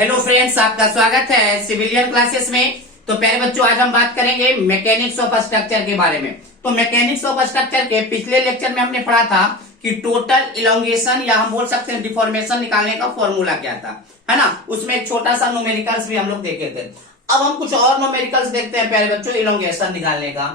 Hello friends, आपका स्वागत है सिविलियन क्लासेस में। तो प्यारे बच्चों, आज हम बात करेंगे मैकेनिक्स ऑफ स्ट्रक्चर के बारे में। तो मैकेनिक्स ऑफ स्ट्रक्चर के पिछले लेक्चर में हमने पढ़ा था कि टोटल इलोंगेशन या हम बोल सकते हैं डिफॉर्मेशन निकालने का फॉर्मूला क्या था, है ना। उसमें एक छोटा सा न्यूमेरिकल्स भी हम लोग देखे थे। अब हम कुछ और न्यूमेरिकल्स देखते हैं प्यारे बच्चों इलोंगेशन निकालने का।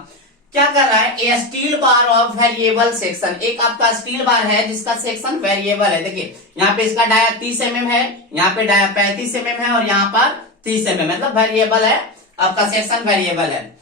क्या कर रहा है, a steel bar of variable section. एक आपका स्टील बार है जिसका सेक्शन वेरिएबल है। देखिए यहाँ पे इसका डाया 30 mm है, यहाँ पे डाया 35 mm है और यहाँ पर 30 mm, मतलब वेरिएबल है, आपका सेक्शन वेरिएबल है।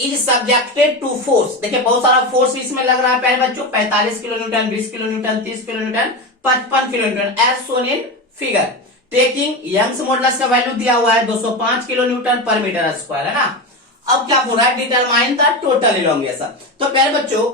Is subjected to force. देखिए बहुत सारा फोर्स इसमें लग रहा है प्यारे बच्चों, 45 kilo newton, 20 kilo newton, 30 kilo newton, 55 kilo newton, as shown in figure. Taking Young's modulus का वैल्यू दिया हुआ है 205 kilo newton per metre square, है ना। अब क्या बोल रहा है, डिटरमाइन द टोटल इलोंगेशन। तो प्यारे बच्चों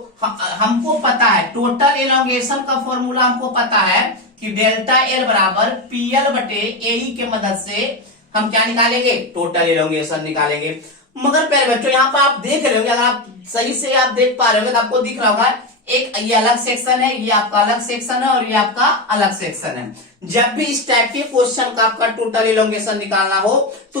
हमको पता है टोटल इलोंगेशन का फॉर्मूला हमको पता है कि डेल्टा एल बराबर पीएल बटे एई के मदद से हम क्या निकालेंगे, टोटल इलोंगेशन निकालेंगे। मगर प्यारे बच्चों यहाँ पर आप देख रहे होंगे, अगर आप सही से आप देख पा रहे होंगे तो आपको दिख रहा होगा एक ये अलग सेक्शन है, ये आपका अलग सेक्शन है और ये आपका अलग सेक्शन है। जब भी इस टाइप के क्वेश्चन का आपका टोटल इलोंगेशन निकालना हो तो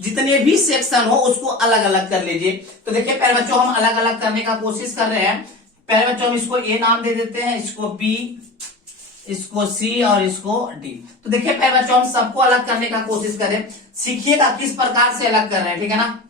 जितने भी सेक्शन हो उसको अलग अलग कर लीजिए। तो देखिए प्यारे बच्चों हम अलग अलग करने का कोशिश कर रहे हैं। प्यारे बच्चों हम इसको ए नाम दे देते हैं, इसको बी, इसको सी और इसको डी। तो देखिए प्यारे बच्चों हम सबको अलग करने का कोशिश करें, सीखिएगा किस प्रकार से अलग कर रहे हैं, ठीक है ना।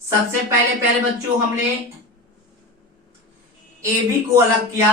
सबसे पहले प्यारे बच्चों हमने ए बी को अलग किया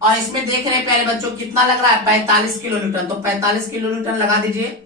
और इसमें देख रहे हैं प्यारे बच्चों कितना लग रहा है, 45 किलो न्यूटन। तो 45 किलो न्यूटन लगा दीजिए।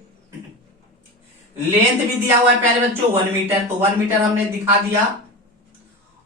लेंथ भी दिया हुआ है प्यारे बच्चों 1 मीटर, तो 1 मीटर हमने दिखा दिया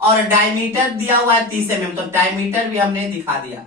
और डायमीटर दिया हुआ है 30 mm, तो डायमीटर भी हमने दिखा दिया।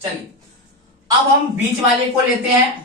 चलिए अब हम बीच वाले को लेते हैं।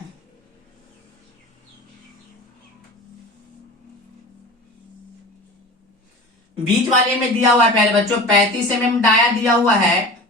बीच वाले में दिया हुआ है प्यारे बच्चों 35 mm डाया दिया हुआ है,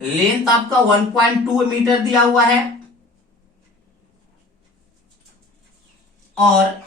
लेंथ आपका 1.2 मीटर दिया हुआ है और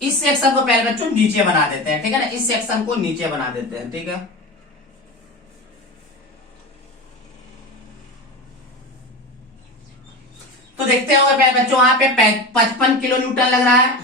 इस सेक्शन को प्यारे बच्चों नीचे बना देते हैं, ठीक है ना। इस सेक्शन को नीचे बना देते हैं, ठीक है। तो देखते होंगे प्यारे बच्चों वहां पे 55 किलो न्यूटन लग रहा है।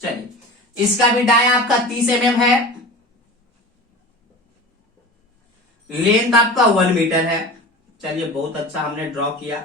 चलिए इसका भी डाया आपका 30 mm है, लेंथ आपका 1 मीटर है। चलिए बहुत अच्छा हमने ड्रॉ किया,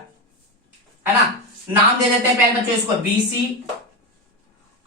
है ना। नाम दे देते हैं प्यारे बच्चों इसको बीसी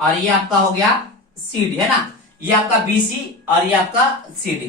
और ये आपका हो गया सीडी, है ना। ये आपका बीसी और ये आपका सीडी।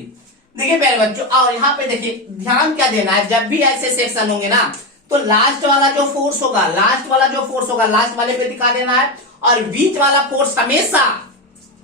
देखिए प्यारे बच्चों और यहाँ पे देखिए ध्यान क्या देना है, जब भी ऐसे सेक्शन होंगे ना तो लास्ट वाला जो फोर्स होगा, लास्ट वाले पे दिखा देना है और बीच वाला फोर्स हमेशा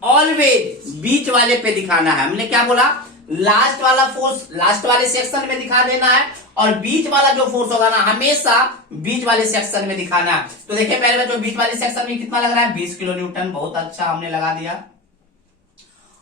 ऑलवेज बीच वाले पे दिखाना है। हमने क्या बोला, लास्ट वाला फोर्स लास्ट वाले सेक्शन में दिखा देना है और बीच वाला जो फोर्स होगा ना हमेशा बीच वाले सेक्शन में दिखाना है। तो देखिए पहले बच्चों बीच वाले सेक्शन में कितना लग रहा है, 20 किलो न्यूटन, बहुत अच्छा हमने लगा दिया।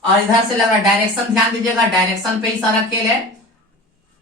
और इधर से लग रहा है, डायरेक्शन ध्यान दीजिएगा, डायरेक्शन पे ही सारा खेल है,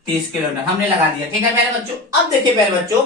30 किलो न्यूटन हमने लगा दिया, ठीक है प्यारे बच्चों। अब देखिए प्यारे बच्चों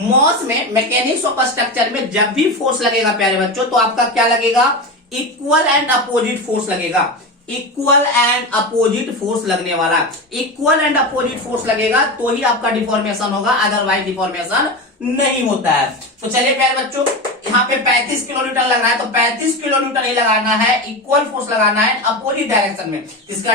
मॉस में मैकेनिक्स ऑफ स्ट्रक्चर में जब भी फोर्स लगेगा प्यारे बच्चों तो आपका क्या लगेगा, इक्वल एंड अपोजिट फोर्स लगेगा। इक्वल एंड अपोजिट फोर्स लगने वाला, इक्वल एंड अपोजिट फोर्स लगेगा तो ही आपका डिफॉर्मेशन होगा, अदरवाइज डिफॉर्मेशन नहीं होता है। तो चलिए प्यारे बच्चों यहाँ पे 35 किलो न्यूटन लग रहा है तो 35 किलो न्यूटन ही लगाना है, इक्वल फोर्स लगाना है अपोजिट डायरेक्शन में। इसका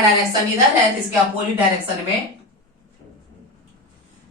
डायरेक्शन इधर है तो इसके अपोजिट डायरेक्शन में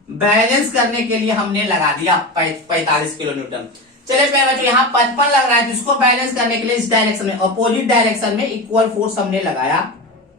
बैलेंस करने के लिए हमने लगा दिया 45 किलो न्यूटन। चलिए प्यारे बच्चों यहाँ 55 लग रहा है तो इसको बैलेंस करने के लिए इस डायरेक्शन में अपोजिट डायरेक्शन में इक्वल फोर्स हमने लगाया।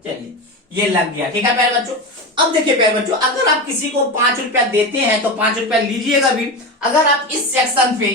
चलिए ये लग गया, ठीक है प्यारे बच्चों। अब देखिए प्यारे बच्चों अगर आप किसी को 5 रुपया देते हैं तो 5 रुपया लीजिएगा भी। अगर आप इस सेक्शन पे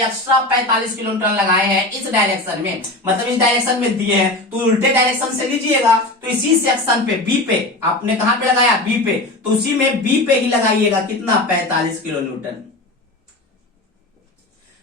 एक्स्ट्रा 45 किलो न्यूटन लगाए हैं इस डायरेक्शन में, मतलब इस डायरेक्शन में दिए हैं तो उल्टे डायरेक्शन से लीजिएगा। तो इसी सेक्शन पे बी पे आपने कहां पे लगाया, बी पे, तो उसी में बी पे ही लगाइएगा कितना, 45 किलो न्यूटन।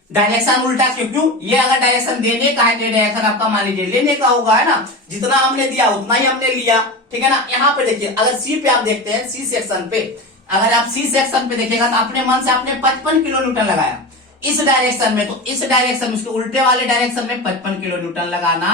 डायरेक्शन उल्टा क्यों, ये अगर डायरेक्शन देने का है तो डायरेक्शन आपका मान लीजिए लेने का होगा, है ना। जितना हमने दिया उतना ही हमने लिया, ठीक है ना। यहाँ पे देखिए अगर सी पे आप देखते हैं, सी सेक्शन पे अगर आप सी सेक्शन पे देखेगा तो अपने मन से आपने 55 किलो न्यूटन लगाया इस डायरेक्शन में, तो इस डायरेक्शन में उसके उल्टे वाले डायरेक्शन में 55 किलो न्यूटन लगाना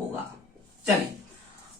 होगा। चलिए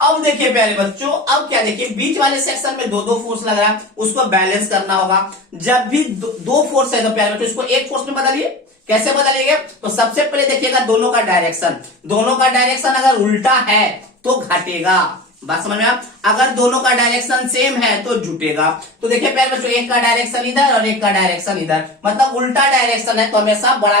अब देखिए प्यारे बच्चों, अब क्या देखिए, बीच वाले सेक्शन में दो दो फोर्स लग रहा है, उसको बैलेंस करना होगा। जब भी दो फोर्स है तो प्यारे बच्चों इसको एक फोर्स में बदलिए। कैसे बदलेंगे? तो सबसे पहले देखिएगा दोनों का डायरेक्शन, दोनों का डायरेक्शन अगर उल्टा है तो घटेगा। बात समझ में? आप अगर दोनों का डायरेक्शन सेम है तो जुटेगा। तो देखिए प्यारे बच्चों, एक का डायरेक्शन इधर और एक का डायरेक्शन इधर, मतलब उल्टा डायरेक्शन है तो हमेशा बड़ा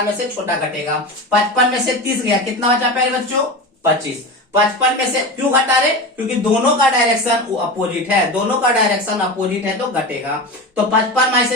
में से छोटा घटेगा। 55 में से 30 गया, कितना बचा प्यारे बच्चों? 25। 55 में से क्यों घटा रहे? क्योंकि दोनों का डायरेक्शन अपोजिट है, दोनों का डायरेक्शन अपोजिट है तो घटेगा। तो 55 में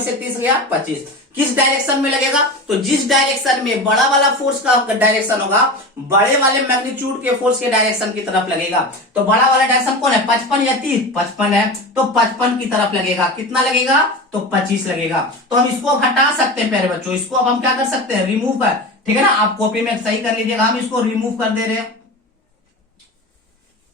से 30 गया 25। किस डायरेक्शन में लगेगा? तो जिस डायरेक्शन में बड़ा वाला फोर्स का डायरेक्शन होगा, बड़े वाले मैग्नीट्यूड के फोर्स के डायरेक्शन की तरफ लगेगा। तो बड़ा वाला डायरेक्शन कौन है? 55 या 30? 55 है, तो 55 की तरफ लगेगा। कितना लगेगा? तो 25 लगेगा। तो हम इसको हटा सकते हैं प्यारे बच्चों, इसको अब हम क्या कर सकते हैं? रिमूव कर, ठीक है ना? आप कॉपी में सही कर लीजिएगा, हम इसको रिमूव कर दे रहे हैं।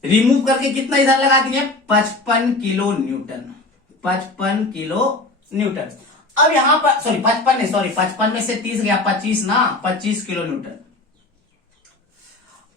रिमूव करके कितना इधर लगा दिए? 55 किलो न्यूटन, 55 किलो न्यूटन। अब यहां पर 55 में से 30 गया 25 ना, 25 किलो न्यूटन।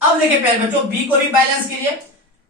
अब देखिए प्यारे बच्चों, बी को भी बैलेंस कीजिए।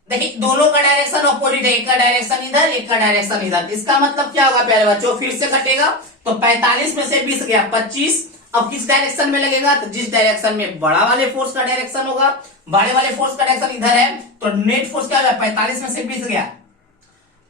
देखिए दोनों का डायरेक्शन अपोजिट है, एक का डायरेक्शन इधर, एक का डायरेक्शन इधर। इसका मतलब क्या होगा प्यारे बच्चों? फिर से घटेगा। तो 45 में से 20 गया 25। अब किस डायरेक्शन में लगेगा? तो जिस डायरेक्शन में बड़ा वाले फोर्स का डायरेक्शन होगा, बड़े वाले फोर्स का डायरेक्शन इधर है, तो नेट फोर्स क्या होगा? 45 में से 20 गया,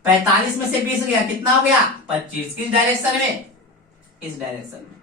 45 में से 20 गया, कितना हो गया? 25। किस डायरेक्शन में? इस डायरेक्शन में।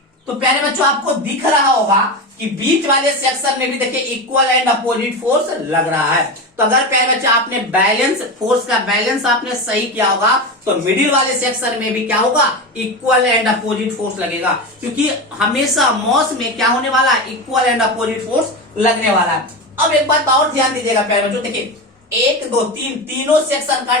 तो प्यारे बच्चों आपको दिख रहा होगा कि बीच वाले सेक्शन में भी देखिए इक्वल एंड अपोजिट फोर्स लग रहा है। तो अगर प्यारे बच्चे आपने बैलेंस, फोर्स का बैलेंस आपने सही किया होगा, तो मिडिल वाले सेक्शन में भी क्या होगा? इक्वल एंड अपोजिट फोर्स लगेगा। क्योंकि हमेशा मॉस में क्या होने वाला है? इक्वल एंड अपोजिट फोर्स लगने वाला है। अब एक बात और ध्यान दीजिएगा प्यारे बच्चों, देखिए 1 2 3 तीनों सेक्शन का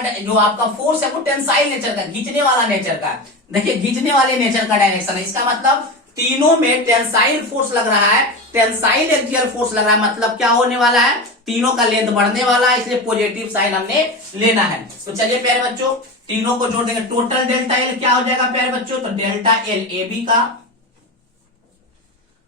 जो आपका फोर्स है वो टेंसाइल नेचर का, खींचने वाला नेचर का। देखिए खींचने वाले नेचर का डायरेक्शन है, इसका मतलब तीनों में टेंसाइल फोर्स लग रहा है, टेंसाइल एक्सियल फोर्स लग रहा है। मतलब क्या होने वाला है? तीनों का लेंथ बढ़ने वाला है, इसलिए पॉजिटिव साइन हमने लेना है। तो चलिए प्यारे बच्चों तीनों को जोड़ देंगे। टोटल डेल्टा एल क्या हो जाएगा प्यारे बच्चों? तो डेल्टा एल ए बी का,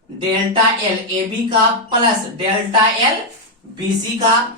डेल्टा एल ए बी का plus delta L B C का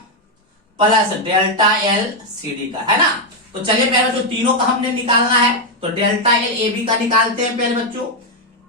plus delta L C D का, है ना? तो चलिए प्यारे बच्चों तीनों का हमने निकालना है, तो डेल्टा एल ए बी का निकालते हैं प्यारे बच्चों।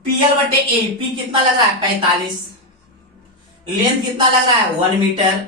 पीएल बटे ए, पी कितना लग रहा है? 45। लेंथ कितना लग रहा है? 1 मीटर।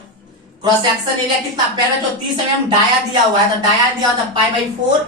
क्रॉस सेक्शन एरिया कितना प्यारे बच्चों? 30 mm डाया दिया हुआ है, तो डाया दिया हुआ था π/4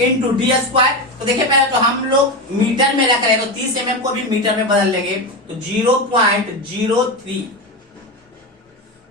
इंटू डी स्क्वायर। तो देखिए प्यारे बच्चों हम लोग मीटर में रख रहे हैं, तो 30 mm को भी मीटर में बदल लेंगे। तो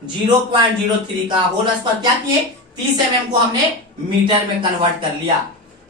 0.03 का होल स्क्वायर क्या किए? 30 mm को हमने मीटर में कन्वर्ट कर लिया।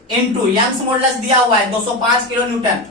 इंटू यंग्स मॉडुलस दिया हुआ है 205 किलो न्यूटन।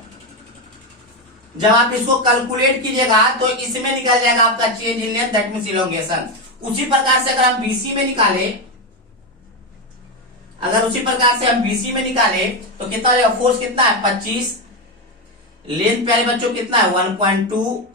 जब आप इसको कैलकुलेट कीजिएगा तो इसमें निकल जाएगा आपका change in length, that means elongation. उसी प्रकार से अगर हम बीसी में निकाले, अगर उसी प्रकार से हम बीसी में निकाले तो कितना हो जाएगा? फोर्स कितना है? 25। लेंथ प्यारे बच्चों कितना है? 1.2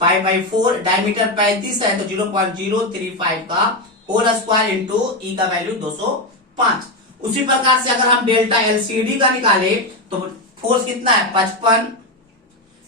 π/4। डायमीटर 35 है, तो 0.035 का होल स्क्वायर इंटू ई का वैल्यू 205। उसी प्रकार से अगर हम डेल्टा एलसीडी का निकाले तो फोर्स कितना है? 55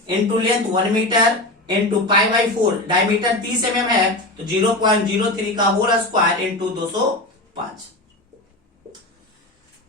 into length 1 metre into π/4, diameter 30 mm है, तो 0.03 का होल स्क्वायर इंटू 205।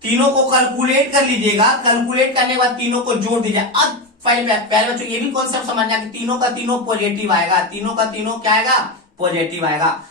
तीनों को कैलकुलेट कर लीजिएगा, कैलकुलेट करने के बाद तीनों को जोड़ दीजिए। अब पहले बच्चों ये भी कॉन्सेप्ट समझना कि तीनों का तीनों पॉजिटिव आएगा, तीनों का तीनों क्या आएगा? पॉजिटिव आएगा,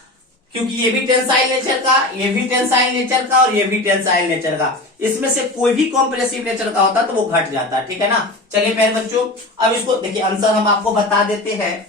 क्योंकि ये भी टेंसाइल नेचर का, ये भी टेंसाइल नेचर का और ये भी टेंसाइल नेचर का। इसमें से कोई भी कॉम्प्रेसिव नेचर का होता तो वो घट जाता है, ठीक है ना? चलिए प्यारे बच्चों अब इसको देखिए, आंसर हम आपको बता देते हैं।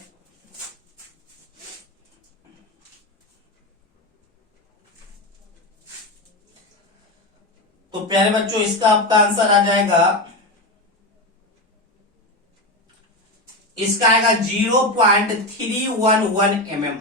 तो प्यारे बच्चों इसका आपका आंसर आ जाएगा, इसका आएगा 0.311 mm,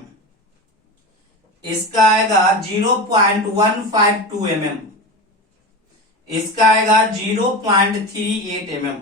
इसका आएगा 0.152 mm, इसका आएगा 0.38 mm।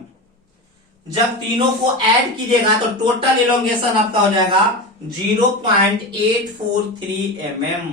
जब तीनों को ऐड कीजिएगा तो टोटल इलोंगेशन आपका हो जाएगा 0.843 mm,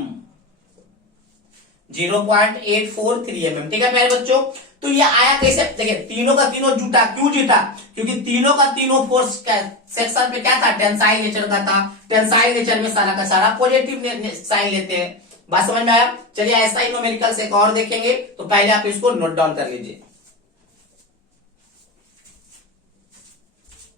0.843 mm। ठीक है प्यारे बच्चों, तो ये आया कैसे? देखिए तीनों का तीनों जुटा, क्यों जुटा? क्योंकि तीनों का तीनों फोर्स सेक्शन पे क्या था? टेंसाइल नेचर का था। टेंसाइल नेचर में सारा का सारा पॉजिटिव साइन लेते हैं। बात समझ में आया? चलिए ऐसा ही न्यूमेरिकल से एक और देखेंगे, तो पहले आप इसको नोट डाउन कर लीजिए।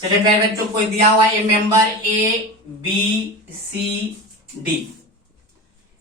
चलिए प्यारे बच्चों, कोई दिया हुआ है member A B C D.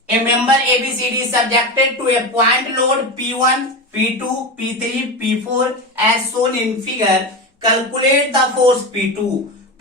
A member ABCD is subjected to a point load P1, P2, P3, P4 as shown in figure. Calculate the force P2.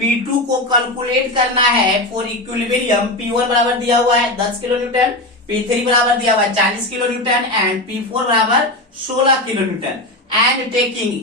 P2 को कैलकुलेट करना है फॉर इक्विलिब्रियम। P1 बराबर दिया हुआ है 10 kilo Newton, P3 बराबर दिया हुआ है 40 किलो न्यूटन एंड P4 बराबर 16 kilo newton. And taking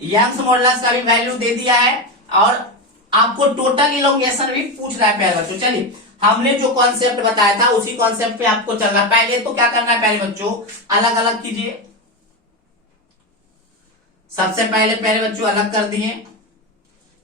Young's modulus का भी वैल्यू दे दिया है और आपको टोटल इलोंगेशन भी पूछ रहा है प्यारे बच्चों। चलिए हमने जो कॉन्सेप्ट बताया था उसी कॉन्सेप्ट पे आपको चलना। पहले तो क्या करना है प्यारे बच्चों, अलग अलग कीजिए। सबसे पहले प्यारे बच्चों अलग कर दिए।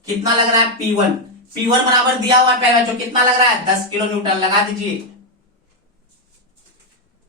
कितना लग रहा है? P1। P1 बराबर दिया हुआ है प्यारे बच्चों, कितना लग रहा है? 10 किलो न्यूटन लगा दीजिए।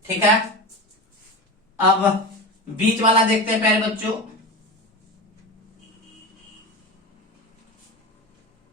ठीक है, अब बीच वाला देखते हैं प्यारे बच्चों,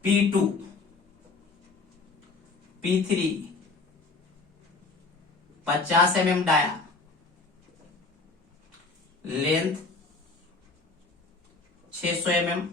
P2, P3 50 mm dia, length 600 mm।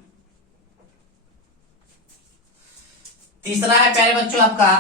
तीसरा है प्यारे बच्चों आपका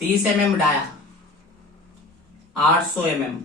30 mm डाया, 800 mm।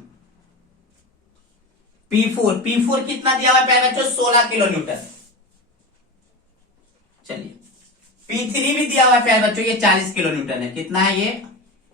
P4 कितना दिया हुआ है प्यारे बच्चों? 16 किलो न्यूटन। चलिए P3 भी दिया हुआ है प्यारे बच्चों, ये 40 किलो न्यूटन है। कितना है ये?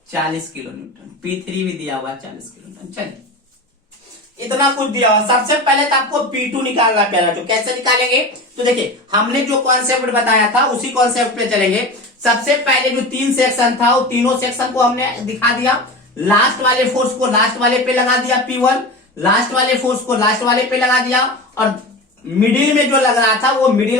40 किलो न्यूटन। P3 भी दिया हुआ है 40 किलो न्यूटन। चलिए इतना कुछ दिया हुआ। सबसे पहले तो आपको P2 निकालना है प्यारे बच्चों। कैसे निकालेंगे? तो देखिए हमने जो कॉन्सेप्ट बताया था उसी कॉन्सेप्ट पे चलेंगे। सबसे पहले जो 3 सेक्शन था वो तीनों सेक्शन को हमने दिखा दिया। लास्ट वाले फोर्स को लास्ट वाले पे लगा दिया P1, लास्ट वाले फोर्स को लास्ट वाले पे लगा दिया और मिडिल में जो लग रहा था वो मिडिल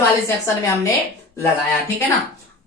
वाले सेक्शन में हमने लगाया। ठीक है ना।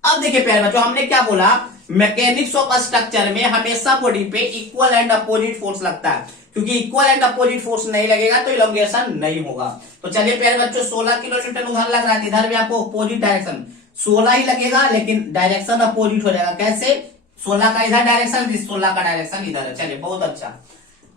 अब देखिए प्यारे बच्चों, हमने क्या बोला? मैकेनिक्स ऑफ स्ट्रक्चर में हमेशा बॉडी पे इक्वल एंड अपोजिट फोर्स लगता है, क्योंकि इक्वल एंड अपोजिट फोर्स नहीं लगेगा तो इलोंगेशन नहीं होगा। तो चलिए प्यारे बच्चों, 16 किलो न्यूटन उधर लग रहा है, इधर भी आपको अपोजिट डायरेक्शन 16 ही लगेगा, लेकिन डायरेक्शन अपोजिट हो जाएगा। कैसे? 16 का इधर डायरेक्शन, 16 का डायरेक्शन इधर है। चलिए बहुत अच्छा।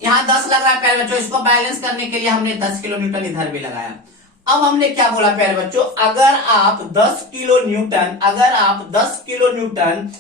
यहाँ 10 लग रहा है प्यारे बच्चों, इसको बैलेंस करने के लिए हमने 10 किलो न्यूटन इधर भी लगाया। अब हमने क्या बोला प्यारे बच्चों? अगर आप 10 किलो न्यूटन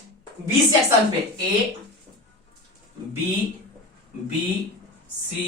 बी सेक्शन पे A B B C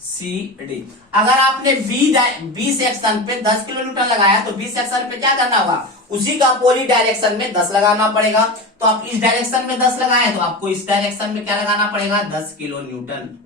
C D, अगर आपने बी सेक्शन पे 10 किलो न्यूटन लगाया तो बी सेक्शन पे क्या करना होगा? उसी का अपोजिट डायरेक्शन में 10 लगाना पड़ेगा। तो आप इस डायरेक्शन में 10 लगाए तो आपको इस डायरेक्शन में क्या लगाना पड़ेगा? 10 किलो न्यूटन।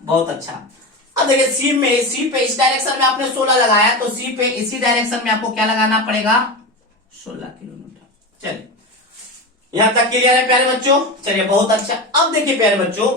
बहुत अच्छा। अब देखिए सी पे इस डायरेक्शन में आपने 16 लगाया तो सी पे इसी डायरेक्शन में आपको क्या लगाना पड़ेगा? 16 किलो न्यूटन। चलिए यहां तक क्लियर है प्यारे बच्चों? चलिए बहुत अच्छा। अब देखिए प्यारे बच्चों,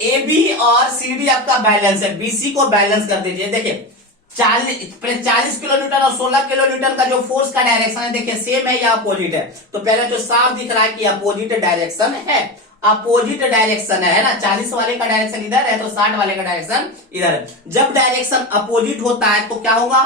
ए बी और सी डी आपका बैलेंस है, बीसी को बैलेंस कर दीजिए। देखिए 40 किलो न्यूटन और 16 किलो न्यूटन का जो फोर्स का डायरेक्शन है देखिए सेम है या अपोजिट है? तो पहले जो साफ दिख रहा है कि अपोजिट डायरेक्शन है, अपोजिट डायरेक्शन है ना। 40 वाले का डायरेक्शन इधर है तो 60 वाले का डायरेक्शन इधर है। जब डायरेक्शन अपोजिट होता है तो क्या होगा?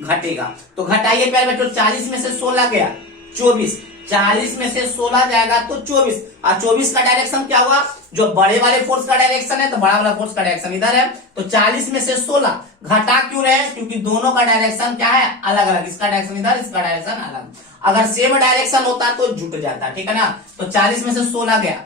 घटेगा। तो घटाइए प्यारे बच्चों, 40 में से 16 गया 24, 40 में से 16 जाएगा तो 24, और 24 का डायरेक्शन क्या हुआ? जो बड़े वाले फोर्स का डायरेक्शन है तो बड़ा वाला फोर्स का डायरेक्शन इधर है। तो 40 में से 16 घटा क्यों रहे? क्योंकि दोनों का डायरेक्शन क्या है? अलग अलग। इसका डायरेक्शन इधर, इसका डायरेक्शन अलग। अगर सेम डायरेक्शन होता तो जुट जाता। ठीक है ना। तो 40 में से 16 गया,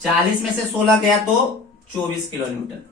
40 में से 16 गया तो 24 किलो न्यूटन।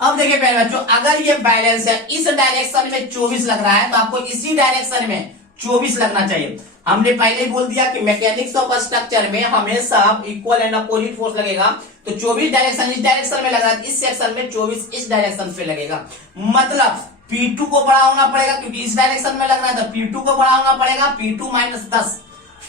अब देखिए प्यारे बच्चों, अगर ये बैलेंस है, इस डायरेक्शन में 24 लग रहा है तो आपको इसी डायरेक्शन में 24 लगना चाहिए। हमने पहले ही बोल दिया कि मैकेनिक्स ऑफ स्ट्रक्चर में हमेशा इक्वल एंड अपोजिट फोर्स लगेगा। तो 24 डायरेक्शन इस डायरेक्शन में लगा, इस सेक्शन में 24 इस डायरेक्शन पे लगेगा। मतलब P2 को बड़ा होना पड़ेगा, क्योंकि इस डायरेक्शन में लग रहा है तो P2 को बड़ा होना पड़ेगा। P2 -10,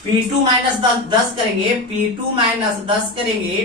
P2 माइनस 10 करेंगे, P2 माइनस 10 करेंगे,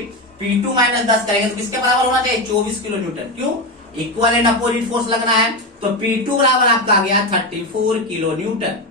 P2 माइनस 10 करेंगे तो किसके बराबर होना चाहिए? 24 किलो न्यूटन। क्यों? इक्वल एंड अपोजिट फोर्स लगना है। तो P2 बराबर आपका आ गया 34 किलो न्यूटन।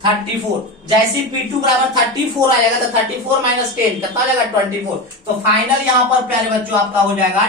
34 जैसे P2 बराबर 34 आ जाएगा तो 34 माइनस 10 कितना हो जाएगा? 24। तो फाइनल यहां पर प्यारे बच्चों आपका हो जाएगा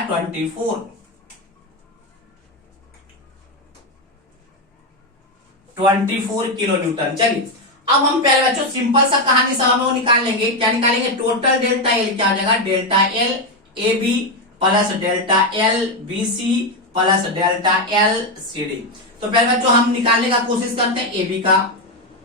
24 किलो न्यूटन। चलिए अब हम प्यारे बच्चों सिंपल सा कहानी से हम वो निकाल लेंगे। क्या निकालेंगे? टोटल डेल्टा एल क्या हो जाएगा? Delta L A B plus delta L B C plus delta L C D. तो प्यारे बच्चों हम निकालने का कोशिश करते हैं। ए बी का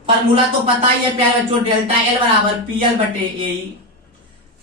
फॉर्मूला तो पता ही है प्यारे बच्चों, डेल्टा एल बराबर पी एल बटे ए।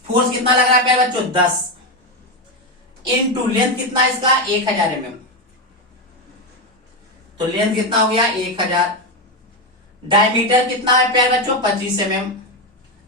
फोर्स कितना लग रहा है प्यारे बच्चों? 10 इनटू लेंथ कितना है इसका? 1000 mm। तो लेंथ कितना हो गया? 1000। डायमीटर कितना है प्यारे बच्चों? 25 mm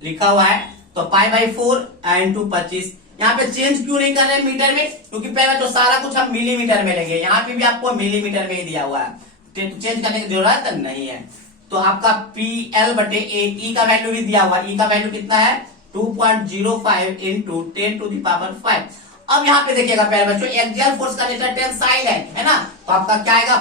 लिखा हुआ है। तो π/4 इंटू 25। यहाँ पे चेंज क्यों नहीं कर रहे हैं मीटर में? क्योंकि प्यारे बच्चों सारा कुछ हम मिलीमीटर में लेंगे। यहाँ पे भी आपको मिलीमीटर में ही दिया हुआ है, चेंज करने की जरूरत नहीं है। तो आपका PL बटे ए, ई का वैल्यू भी दिया हुआ है। ई का वैल्यू कितना है? 2.05 इंटू 10⁵। अब यहाँ पे देखिएगा प्यारे बच्चों, एक्सियल फोर्स का नेचर टेंसाइल है ना, तो आपका क्या आएगा?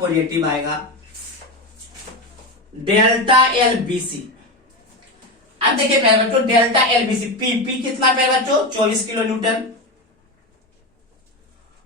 पॉजिटिव आएगा। Delta L B C. अब देखिए प्यारे बच्चों, delta L B C P कितना प्यारे बच्चों? 24 किलो न्यूटन।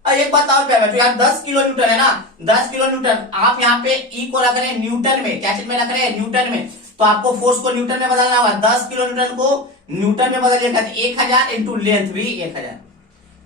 और एक बात और प्यारे बच्चों, यहाँ 10 किलो न्यूटन है ना, 10 किलो न्यूटन। आप यहाँ पे ई को रख रहे हैं न्यूटन में, क्या चीज में रख रहे हैं? न्यूटन में। तो आपको फोर्स को न्यूटन में बदलना होगा। 10 किलो न्यूटन को न्यूटन में बदलिएगा तो 1000 इंटू लेंथ भी 1000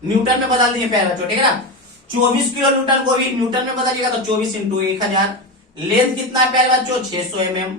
न्यूटन में बदल दिए प्यारे बच्चों, ठीक है ना। 24 किलो न्यूटन को भी न्यूटन में बदलिएगा तो 24 इंटू 1000। लेंथ कितना है प्यारे बच्चों? 600 mm।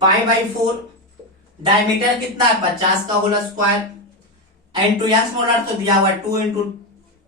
π/4 डायमीटर कितना है? 50 का whole square into Young's modulus तो दिया हुआ है 2 इंटू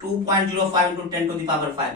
2.05 इंटू 10⁵।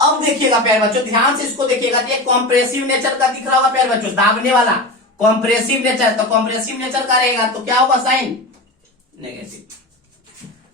अब देखिएगा प्यारे बच्चों, ध्यान से इसको देखिएगा। ये कॉम्प्रेसिव नेचर का दिख रहा होगा प्यारे बच्चों, दाबने वाला कॉम्प्रेसिव नेचर। तो कॉम्प्रेसिव नेचर का रहेगा तो क्या होगा? Sign negative.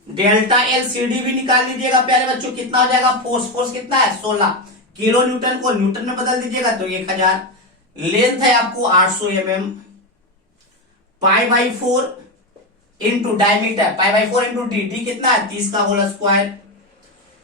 Delta L C D भी निकाल लीजिएगा प्यारे बच्चों, कितना हो जाएगा? फोर्स कितना है? 16 किलो न्यूटन को न्यूटन में बदल दीजिएगा तो 1000। लेंथ है आपको 800 mm। π/4 into diameter, π/4 into D कितना है? 30 का whole square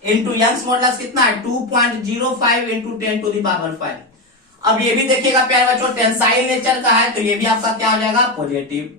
into Young's modulus कितना है? 2.05 इंटू 10⁵। अब ये भी देखिएगा प्यारे बच्चों, टेंसाइल नेचर का है तो ये भी आपका क्या हो जाएगा? पॉजिटिव।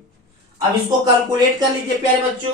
अब इसको कैलकुलेट कर लीजिए प्यारे बच्चों,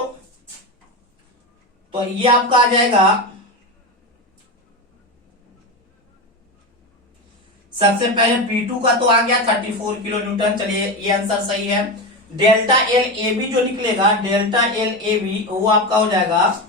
तो ये आपका आ जाएगा, सबसे पहले P2 का तो आ गया 34 किलो न्यूटन। चलिए ये आंसर सही है। डेल्टा एल ए बी जो निकलेगा, डेल्टा एल ए बी वो आपका हो जाएगा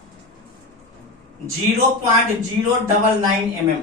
0.099 mm।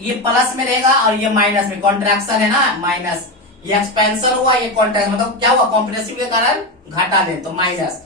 ये प्लस में रहेगा और ये माइनस में, कॉन्ट्रैक्शन है ना, माइनस। ये एक्सपेंशन हुआ, ये कॉन्ट्रैक्शन, मतलब क्या हुआ? कॉम्प्रेसिव के कारण घटा लें तो माइनस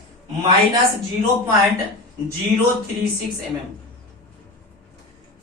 0.036 mm।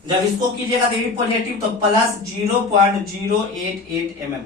जब इसको कीजिएगा तो पॉजिटिव, तो प्लस 0.088 mm।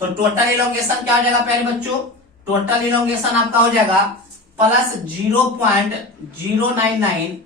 तो टोटल इलोंगेशन क्या हो जाएगा प्यारे बच्चों? टोटल इलोंगेशन आपका हो जाएगा प्लस 0.099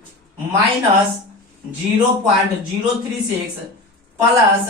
माइनस 0.036 प्लस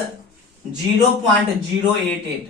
0.088।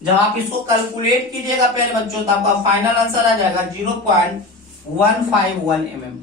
जब आप इसको कैलकुलेट कीजिएगा प्यारे बच्चों तो आपका फाइनल आंसर आ जाएगा 0.151 mm।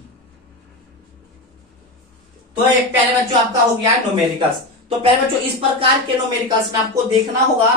तो एक प्यारे बच्चों आपका हो गया न्यूमेरिकल्स। तो प्यारे बच्चों इस प्रकार के न्यूमेरिकल्स में आपको देखना होगा,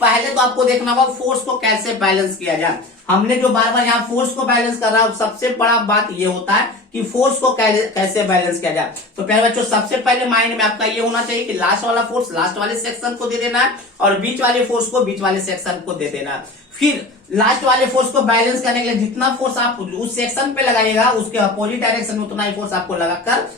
पहले तो आपको देखना होगा फोर्स को कैसे बैलेंस किया जाए। हमने जो बार बार यहाँ फोर्स को बैलेंस कर रहा है, सबसे बड़ा बात ये होता है कि फोर्स को कैसे बैलेंस किया जाए। तो प्यारे बच्चों सबसे पहले माइंड में आपका ये होना चाहिए कि लास्ट वाला फोर्स लास्ट वाले सेक्शन को दे देना है और बीच वाले फोर्स को बीच वाले सेक्शन को दे देना है। फिर लास्ट वाले फोर्स को बैलेंस करने के लिए जितना फोर्स आप उस सेक्शन पे लगाइएगा उसके अपोजिट डायरेक्शन में उतना ही फोर्स आपको लगाकर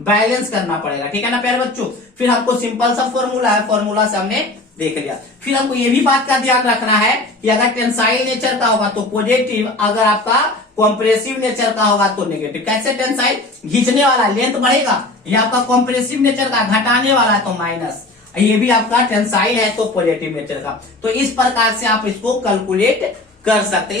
बैलेंस करना पड़ेगा, ठीक है ना प्यारे बच्चों। फिर हमको सिंपल सा फॉर्मूला है, फॉर्मूला से हमने देख लिया। फिर हमको ये भी बात का ध्यान रखना है कि अगर टेंसाइल नेचर का होगा तो पॉजिटिव, अगर आपका कॉम्प्रेसिव नेचर का होगा तो नेगेटिव। कैसे? टेंसाइल खींचने वाला लेंथ बढ़ेगा, ये आपका कॉम्प्रेसिव नेचर का घटाने वाला तो माइनस, ये भी आपका टेंसाइल है तो पॉजिटिव नेचर का। तो इस प्रकार से आप इसको कैलकुलेट कर सकते हैं।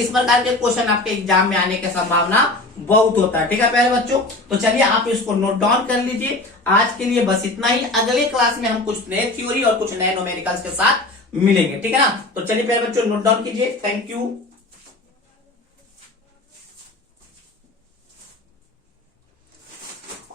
इस प्रकार के क्वेश्चन आपके एग्जाम में आने की संभावना बहुत होता है। ठीक है प्यारे बच्चों, तो चलिए आप इसको नोट डाउन कर लीजिए। आज के लिए बस इतना ही, अगले क्लास में हम कुछ नए थ्योरी और कुछ नए न्यूमेरिकल्स के साथ मिलेंगे। ठीक है ना, तो चलिए प्यारे बच्चों नोट डाउन कीजिए। Thank you.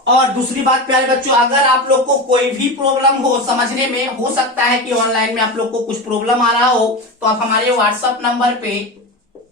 और दूसरी बात प्यारे बच्चों, अगर आप लोग को कोई भी प्रॉब्लम हो समझने में, हो सकता है कि ऑनलाइन में आप लोग को कुछ प्रॉब्लम आ रहा हो, तो आप हमारे व्हाट्सएप नंबर पे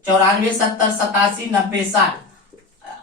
9470879060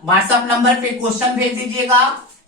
व्हाट्सएप नंबर पे क्वेश्चन भेज दीजिएगा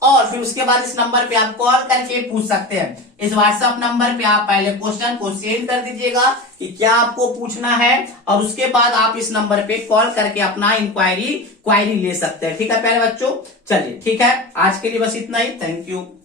और फिर उसके बाद इस नंबर पे आप कॉल करके पूछ सकते हैं। इस व्हाट्सएप नंबर पे आप पहले क्वेश्चन को सेंड कर दीजिएगा कि क्या आपको पूछना है, और उसके बाद आप इस नंबर पे कॉल करके अपना क्वायरी ले सकते हैं। ठीक है प्यारे बच्चों, चलिए ठीक है, आज के लिए बस इतना ही। Thank you.